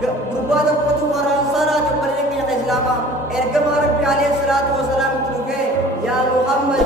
gurbata qootu waraan saraatu bareedina islaama ergama rabbi alayhi salaatu wasalaam tuufe yaa muhammad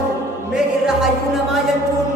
mee irra hayyuu namaa jechuun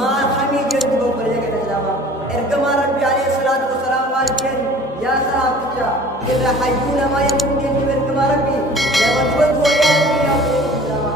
maal hamii jedhu bareedina islaama ergama rabbi alayhi salaatu wasalaam maal jeen yaa sahabicha irra hayyuu namaa jechuun jedhu ergama rabbi nama duwwatu wayyaa yaa islaama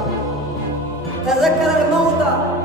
تذكر الموت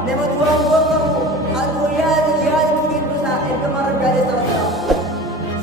لما دوام وقفوا أدويات يا تريد بسا إركما ربي عليه الصلاة والسلام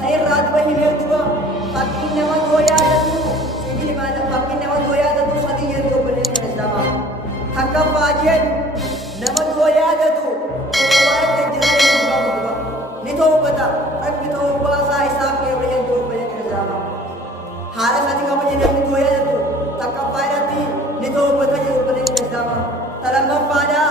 سير راتبه يرد